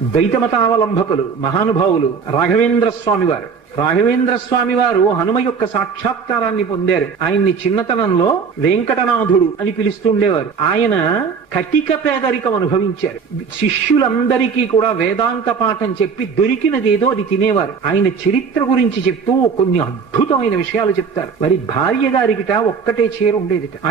ద్వైతమతావలంబకులు మహానుభావులు రాఘవేంద్ర స్వామి వారు. రాఘవేంద్ర స్వామి వారు హనుమ యొక్క సాక్షాత్కారాన్ని పొందారు. ఆయన్ని చిన్నతనంలో వెంకటనాథుడు అని పిలుస్తుండేవారు. ఆయన కటిక పేదరికం అనుభవించారు. శిష్యులందరికీ కూడా వేదాంత పాఠం చెప్పి దొరికినదేదో అది తినేవారు. ఆయన చరిత్ర గురించి చెప్తూ కొన్ని అద్భుతమైన విషయాలు చెప్తారు. వారి భార్య గారికిట ఒక్కటే చీర ఉండేదిట. ఆ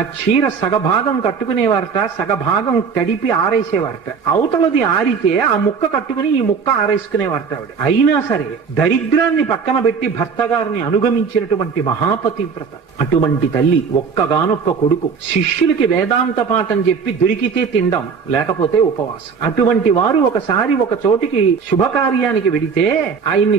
చీర సగభాగం కట్టుకునేవారట, సగభాగం తడిపి ఆరేసేవారట. అవతలది ఆరితే ఆ ముక్క కట్టుకుని ఈ ముక్క ఆరేసుకునేవారట ఆవిడ. అయినా సరే దరిద్రాన్ని పక్కన పెట్టి భర్త గారిని అనుగమించినటువంటి మహాపతివ్రత. అటువంటి తల్లి, ఒక్కగానొక్క కొడుకు, శిష్యులకి వేదాంత పాఠం చెప్పి దొరికితే తినడం, లేకపోతే ఉపవాసం. అటువంటి వారు ఒకసారి ఒక చోటికి శుభకార్యానికి వెడితే ఆయన్ని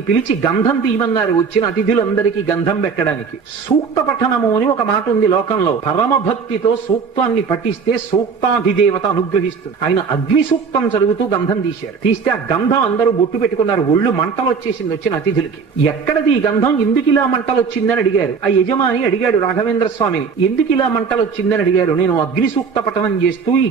పిలిచి గంధం తీయమన్నారు. వచ్చిన అతిథులందరికీ గంధం పెట్టడానికి. సూక్త పఠనము అని ఒక మాట ఉంది లోకంలో. పరమ భక్తితో సూక్తాన్ని పఠిస్తే సూక్తాధిదేవత అనుగ్రహిస్తుంది. ఆయన అగ్ని సూక్తం చదువుతూ గంధం తీశారు. తీస్తే ఆ గంధం అందరూ బొట్టు పెట్టుకున్నారు. ఒళ్ళు మంటలు వచ్చేసింది వచ్చిన అతిథులకి. ఎక్కడది ఈ గంధం, ఎందుకు ఇలా మంటలు వచ్చిందని అడిగారు. ఆ యజమాని అడిగాడు రాఘవేంద్ర స్వామిని, ఎందుకు ఇలా మంటలు వచ్చిందని అడిగారు. నేను అగ్ని సూక్త పఠనం చేస్తూ ఈ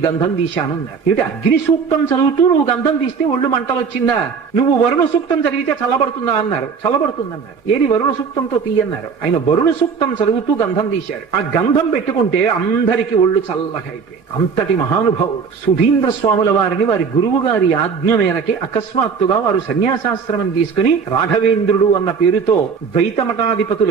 గంధం తీశాను అన్నారు. ఏమిటి, అగ్ని సూక్తం చదువుతూ నువ్వు గంధం తీస్తే ఒళ్ళు మంటలు వచ్చిందా? నువ్వు వరుణ సూక్తం చదివితే చల్లబడుతుందా అన్నారు. చల్లబడుతుందన్నారు. ఏది వరుణ సూక్తంతో తీయన్నారు. ఆయన వరుణ సూక్తం చదువుతూ గంధం తీశారు. ఆ గంధం పెట్టుకుంటే అందరికీ ఒళ్ళు చల్లగా అయిపోయింది. అంతటి మహానుభావుడు సుధీంద్ర స్వాముల వారిని వారి గురువు గారి ఆజ్ఞ మేరకి అకస్మాత్తుగా వారు సన్యాసాశ్రమం తీసుకుని రాఘవేంద్రుడు అన్న పేరుతో ద్వైతమఠాధిపతులు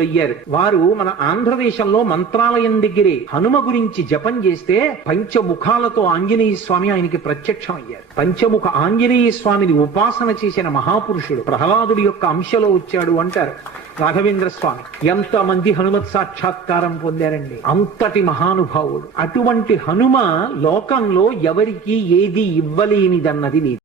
అయ్యారు. వారు మన ఆంధ్రదేశంలో మంత్రాలయం దగ్గరే హనుమ గురించి జపం చేస్తే పంచముఖాలతో ఆంజనేయ స్వామి ఆయనకి ప్రత్యక్షం అయ్యారు. పంచముఖ ఆంజనేయ స్వామిని ఉపాసన చేసిన మహాపురుషుడు. ప్రహ్లాదుడి యొక్క అంశలో వచ్చాడు అంటారు రాఘవేంద్ర స్వామి. ఎంతమంది హనుమత్ సాక్షాత్కారం పొందారండి. అంతటి మహానుభావుడు. అటువంటి హనుమ లోకంలో ఎవరికి ఏది ఇవ్వలేనిదన్నది లేదు.